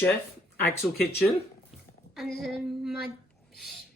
Chef, Axel Kitchen. And this is my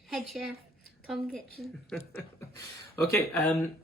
head chef, Tom Kitchen. Okay,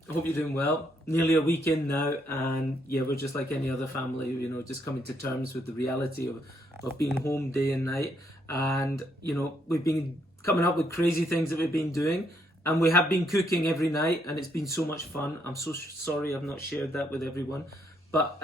hope you're doing well. Nearly a week in now, and yeah, we're just like any other family, you know, just coming to terms with the reality of being home day and night. And, you know, we've been coming up with crazy things that we've been doing, and we have been cooking every night, and it's been so much fun. I'm so sorry I've not shared that with everyone. But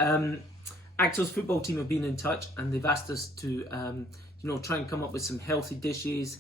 Axel's football team have been in touch, and they've asked us to, you know, try and come up with some healthy dishes,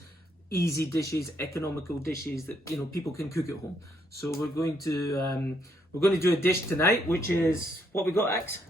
easy dishes, economical dishes that, you know, people can cook at home. So we're going to do a dish tonight, which is what we got, Ax?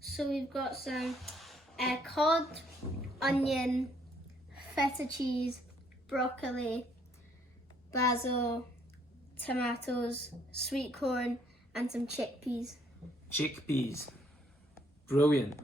So we've got some cod, onion, feta cheese, broccoli, basil, tomatoes, sweet corn, and some chickpeas. Chickpeas. Brilliant.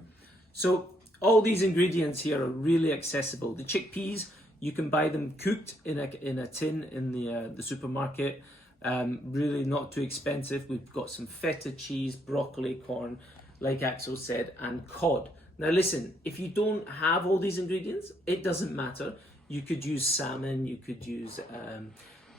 So all these ingredients here are really accessible. The chickpeas, you can buy them cooked in a tin in the supermarket. Really not too expensive. We've got some feta cheese, broccoli, corn, like Axel said, and cod. Now listen, if you don't have all these ingredients, it doesn't matter. You could use salmon, you could use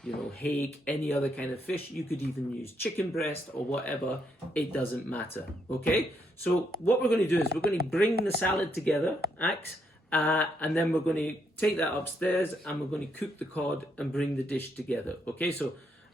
you know, hake, any other kind of fish. You could even use chicken breast or whatever. It doesn't matter, okay? So what we're going to do is we're going to bring the salad together, Ax, and then we're going to take that upstairs and we're going to cook the cod and bring the dish together, okay? So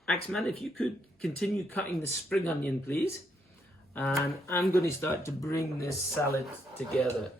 Axman, if you could continue cutting the spring onion, please. And I'm going to start to bring this salad together.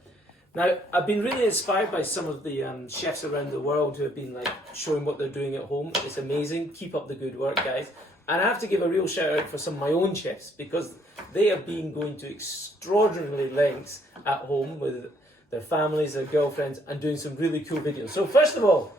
Now, I've been really inspired by some of the chefs around the world who have been like showing what they're doing at home. It's amazing. Keep up the good work, guys. And I have to give a real shout out for some of my own chefs, because they have been going to extraordinary lengths at home with their families, their girlfriends, and doing some really cool videos. So first of all,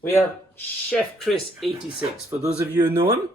we have Chef Chris 86. For those of you who know him,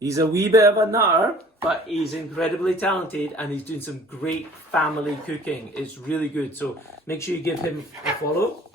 he's a wee bit of a nutter, but he's incredibly talented and he's doing some great family cooking. It's really good. So make sure you give him a follow.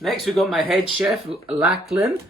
Next, we've got my head chef, Lachlan,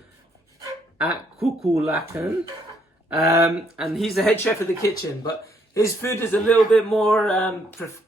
at Cuckoo Lachlan. And he's the head chef of the kitchen, but his food is a little bit more,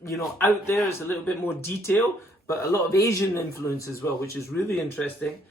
you know, out there. It's a little bit more detail, but a lot of Asian influence as well, which is really interesting.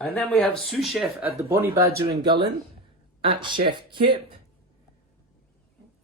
And then we have sous chef at the Bonnie Badger in Gullin, at Chef Kip.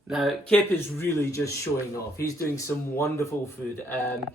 Now, Kip is really just showing off. He's doing some wonderful food, and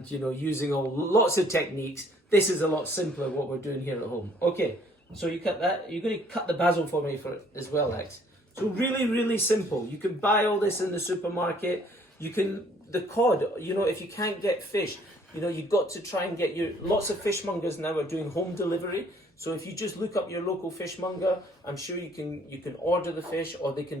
you know, using lots of techniques. This is a lot simpler what we're doing here at home. Okay, so you cut that. You're going to cut the basil for me for as well, Lex. So really, really simple. You can buy all this in the supermarket. You can the cod. You know, if you can't get fish, you know, you've got to try and get your. Lots of fishmongers now are doing home delivery. So if you just look up your local fishmonger, I'm sure you can order the fish or they can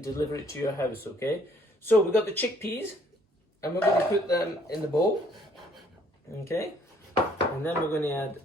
deliver it to your house, okay? So we've got the chickpeas and we're going to put them in the bowl, okay? And then we're going to add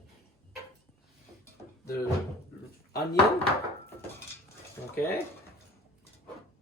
the onion, okay?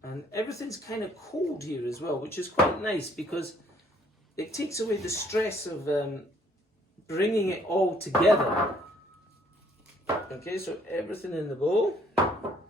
And everything's kind of cold here as well, which is quite nice because it takes away the stress of bringing it all together. Okay, so everything in the bowl.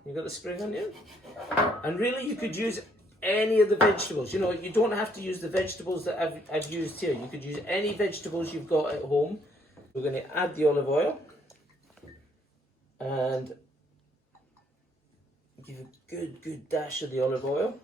You got the spring onion. And really you could use any of the vegetables. You know, you don't have to use the vegetables that I've used here. You could use any vegetables you've got at home. We're going to add the olive oil. And give a good dash of the olive oil.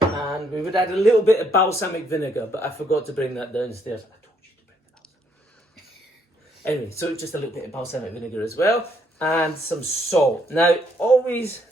And we would add a little bit of balsamic vinegar, but I forgot to bring that downstairs. Anyway, so just a little bit of balsamic vinegar as well, and some salt. Now, always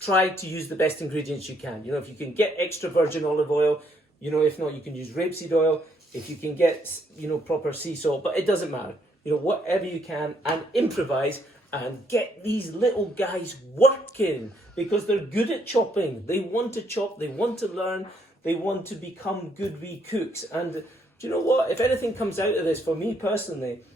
try to use the best ingredients you can. You know, if you can get extra virgin olive oil, you know, if not, you can use rapeseed oil. If you can get, you know, proper sea salt, but it doesn't matter. You know, whatever you can, and improvise and get these little guys working because they're good at chopping. They want to chop, they want to learn, they want to become good wee cooks. And do you know what? If anything comes out of this for me personally,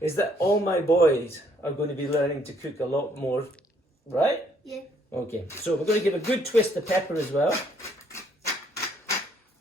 is that all my boys are going to be learning to cook a lot more, right? Yeah. Okay, so we're going to give a good twist of pepper as well.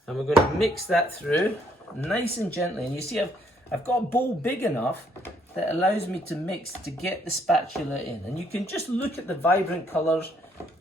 And we're going to mix that through nice and gently. And you see I've got a bowl big enough that allows me to mix to get the spatula in. And you can just look at the vibrant colours.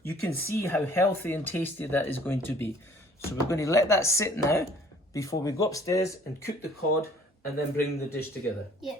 You can see how healthy and tasty that is going to be. So we're going to let that sit now before we go upstairs and cook the cod and then bring the dish together. Yeah.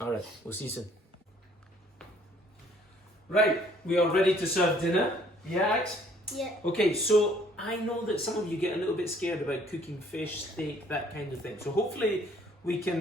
All right, we'll see you soon. Right, we are ready to serve dinner. Yeah, Ax? Yeah. Okay, so I know that some of you get a little bit scared about cooking fish, steak, that kind of thing. So hopefully we can,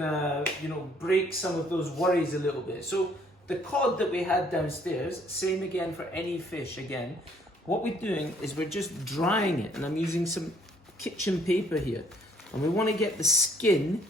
break some of those worries a little bit. So the cod that we had downstairs, same again for any fish again. What we're doing is we're just drying it, and I'm using some kitchen paper here. And we want to get the skin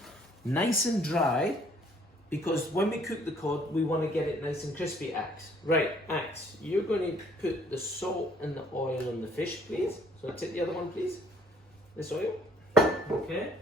nice and dry, because when we cook the cod, we want to get it nice and crispy, Ax. Right, Ax, you're going to put the salt and the oil on the fish, please. So take the other one, please. This oil. Okay.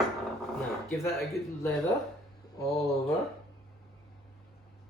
Now, give that a good lather all over.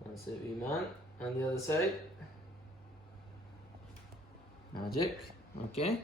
That's it, wee man. And the other side. Magic. Okay.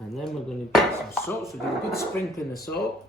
And then we're going to put some salt. So get a good sprinkling of salt.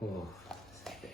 Oh,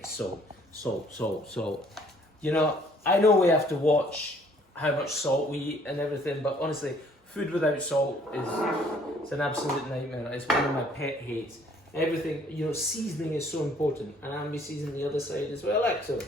salt. Salt. You know, I know we have to watch how much salt we eat and everything, but honestly, food without salt it's an absolute nightmare. It's one of my pet hates. Everything, seasoning is so important. And I'm be seasoning the other side as well, like so.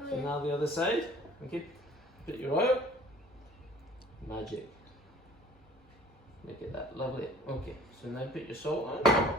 Oh, So yeah. now the other side. Okay, put your oil. Magic. Make it that lovely. Okay, so now put your salt on.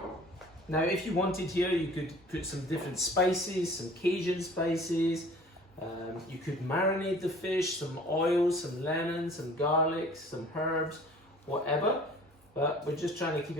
Now, if you wanted here, you could put some different spices, some Cajun spices. You could marinate the fish, some oil, some lemon, some garlic, some herbs, whatever. But we're just trying to keep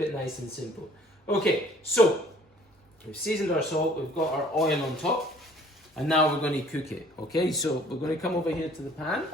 it nice and simple. Okay, so we've seasoned our salt, we've got our oil on top, and now we're going to cook it. Okay, so we're going to come over here to the pan,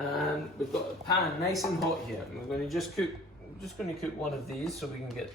and we've got a pan nice and hot here. And we're going to just cook. I'm just going to cook one of these so we can get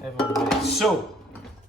everyone ready. So,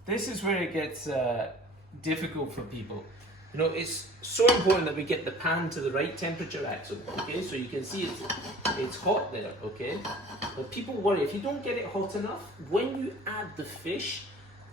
this is where it gets difficult for people. It's so important that we get the pan to the right temperature, actually. Okay, so you can see it's hot there. Okay, but people worry if you don't get it hot enough. When you add the fish,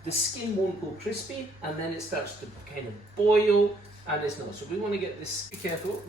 the skin won't go crispy, and then it starts to kind of boil, and it's not. So we want to get this. Be careful,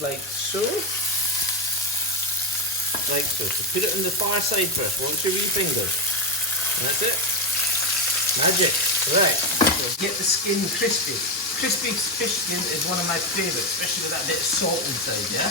like so. Like so. So put it on the far side first. Watch your wee fingers. And that's it. Magic. Right. So get the skin crispy. Crispy fish skin is one of my favourites, especially with that bit of salt inside, yeah?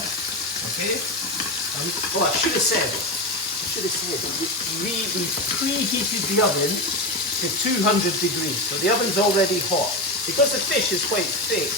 Okay? I should have said, we preheated the oven to 200 degrees. So the oven's already hot. Because the fish is quite thick,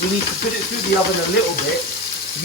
we need to put it through the oven a little bit,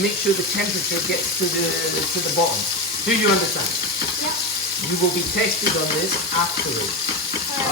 make sure the temperature gets to the bottom. Do you understand? Yeah. You will be tested on this afterwards.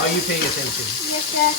Are you paying attention? Yes, sir.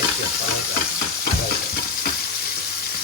Yes. I like that.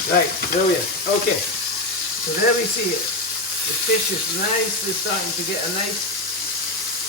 Right, brilliant. Okay, so there we see it. The fish is nicely starting to get a nice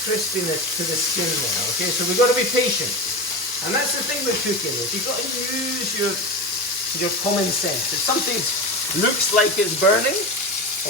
crispiness to the skin now. Okay, so we've got to be patient. And that's the thing with cooking, is you've got to use your common sense. If something looks like it's burning,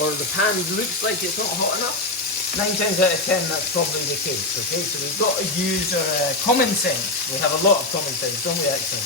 or the pan looks like it's not hot enough, 9 times out of 10 that's probably the case. Okay, so we've got to use our common sense. We have a lot of common sense, don't we, actually?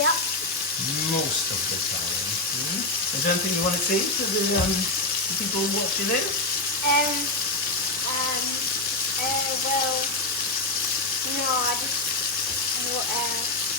Yep. Most of the time. Is there anything you want to say to the people watching in? Well, no, I just,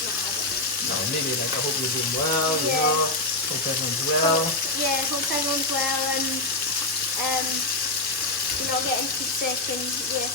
no, I don't know. No, maybe like I hope you're doing well, Yeah. hope everyone's well. Hope everyone's well and, you're not getting too sick and, yeah.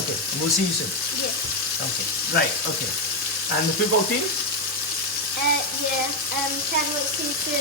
Okay, we'll see you soon. Yeah. Okay, right, okay. And the football team? Can't wait to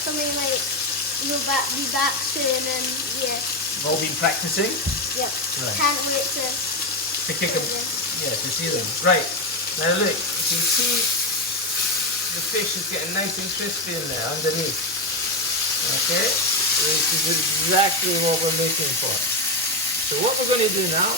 something like be back soon and yeah. We've all been practicing? Yep. Right. Can't wait to kick them. Yeah, to see them. Right. Now look, you can see the fish is getting nice and crispy in there underneath. Okay? This is exactly what we're looking for. So what we're going to do now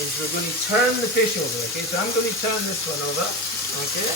is we're going to turn the fish over, okay? So I'm going to turn this one over, okay?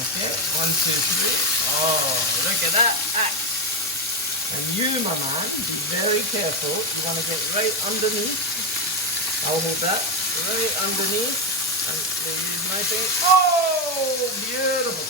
Okay, 1, 2, 3. Oh, look at that axe. And you, my man, be very careful. You want to get right underneath. I'll hold that. Right underneath. And use my thing. Oh, beautiful.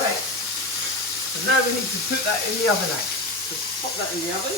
Right. So now we need to put that in the oven, axe. So pop that in the oven.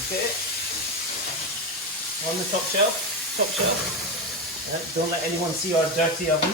Okay. On the top shelf. Top shelf. Right, don't let anyone see our dirty oven.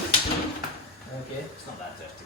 Okay, it's not that dirty.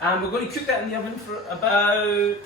And we're going to cook that in the oven for about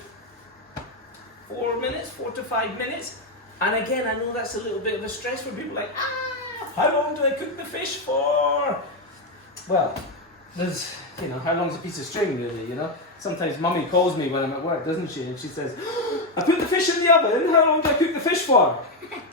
4 to 5 minutes. And again, I know that's a little bit of a stress for people like, how long do I cook the fish for? Well, there's, how long's a piece of string really, Sometimes mummy calls me when I'm at work, doesn't she? And she says, I put the fish in the oven, how long do I cook the fish for?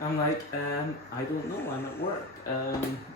I'm like, I don't know, I'm at work.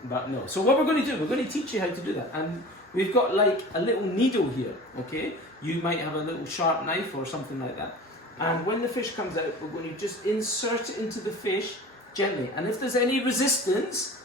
But no. So what we're going to do, we're going to teach you how to do that. And we've got like a little needle here, okay? You might have a little sharp knife or something like that. And when the fish comes out, we're going to just insert it into the fish gently. And if there's any resistance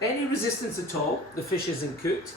at all, the fish isn't cooked.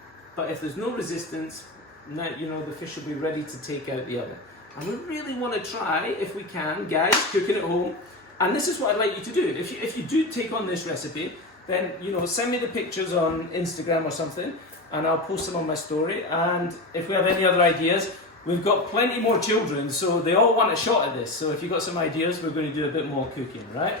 But if there's no resistance, now the fish will be ready to take out the oven. And we really want to try, if we can, guys, cooking at home. And this is what I'd like you to do. If you do take on this recipe, then send me the pictures on Instagram or something, and I'll post them on my story. And if we have any other ideas, we've got plenty more children, so they all want a shot at this. So if you've got some ideas, we're going to do a bit more cooking, right?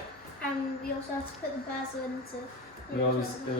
And we also have to put the basil into. We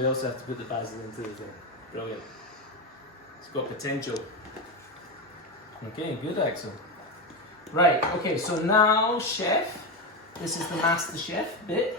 also have to put the basil into the thing. Brilliant. It's got potential. Okay, good, Axel. Right, okay, so now, chef, this is the Master Chef bit.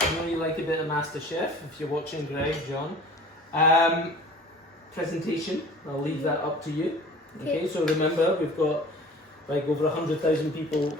I know you like a bit of Master Chef if you're watching, Greg, John. Presentation, I'll leave that up to you. Okay, so remember, we've got like over 100,000 people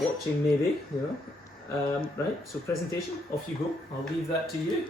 watching, maybe, right, so presentation, off you go. I'll leave that to you.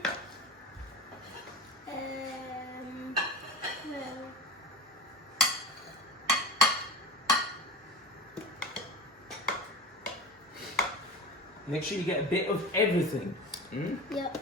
Make sure you get a bit of everything. Yep.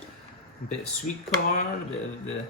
A bit of sweet corn, a bit of the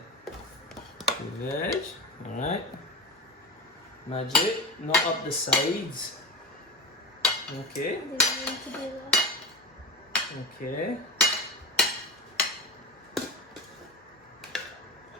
veg. Alright. Magic. Not up the sides. Okay. Okay.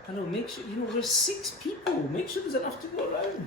Hello, make sure, we're 6 people. Make sure there's enough to go around.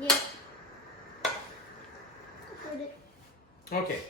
Yeah. Okay.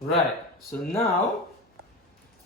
Right. So now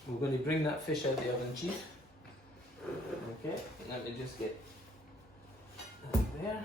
we're going to bring that fish out of the oven, Chief. Okay. Let me just get that there.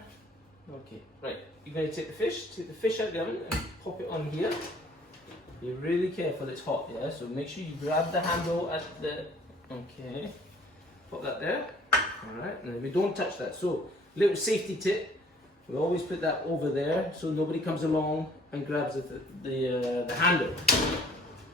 Okay. Right. You're going to take the fish out of the oven and pop it on here. Be really careful. It's hot, yeah. So make sure you grab the handle at the. Okay. Put that there. All right. And we don't touch that. So little safety tip. We always put that over there so nobody comes along and grabs the handle.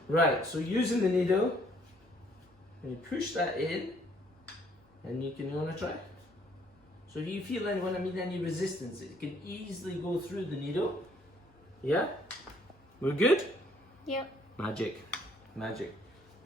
Right, so using the needle, you push that in, and you want to try. So if you feel any resistance, it can easily go through the needle. Yeah? We're good? Yep. Magic. Magic.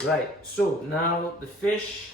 Right, so now the fish.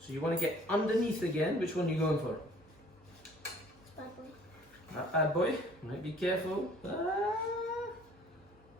So you want to get underneath again. Which one are you going for? That bad boy, might be careful.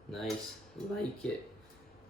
Nice, like it.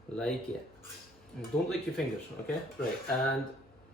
And don't lick your fingers, okay? Right, and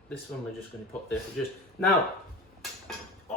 this one we're just going to pop there. Now,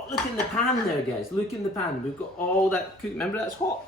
look in the pan there, guys. Look in the pan. We've got all that remember that's hot.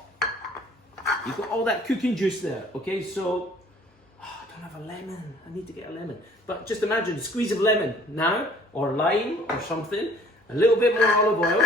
You've got all that cooking juice there, okay? So, I don't have a lemon. I need to get a lemon. But just imagine a squeeze of lemon now, or lime, or something. A little bit more olive oil.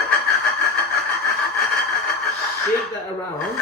Shake that around,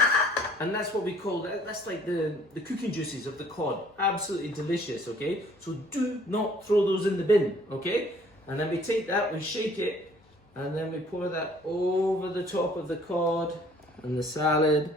and that's what we call that's like the cooking juices of the cod. Absolutely delicious, okay? So do not throw those in the bin, okay? And then we take that, we shake it, and then we pour that over the top of the cod and the salad,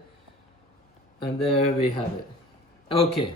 and there we have it. Okay.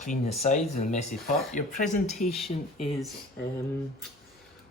Clean the sides and messy part. Your presentation is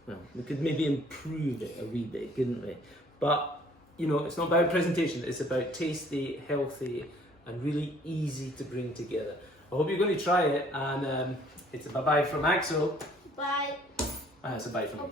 well, we could maybe improve it a wee bit, couldn't we? But, it's not about presentation. It's about tasty, healthy, and really easy to bring together. I hope you're going to try it, and it's a bye-bye from Axel. Bye. It's a bye from me.